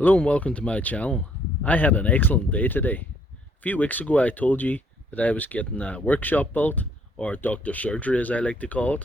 Hello and welcome to my channel. I had an excellent day today. A few weeks ago I told you that I was getting a workshop built, or doctor surgery as I like to call it.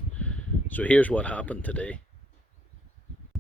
So here's what happened today.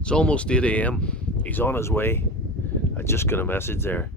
It's almost 8 AM. He's on his way. I just got a message there.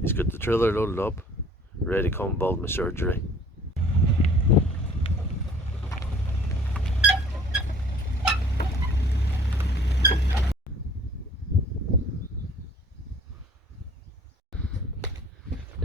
He's got the trailer loaded up, ready to come build my surgery.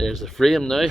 There's the frame now.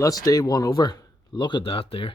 Well, that's day one over. Look at that there.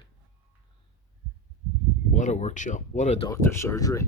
What a workshop. What a doctor surgery.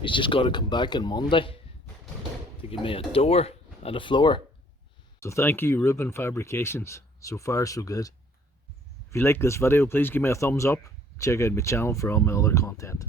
He's just got to come back on Monday to give me a door and a floor. So thank you, Reuben Fabrications. So far so good. If you like this video, please give me a thumbs up. Check out my channel for all my other content.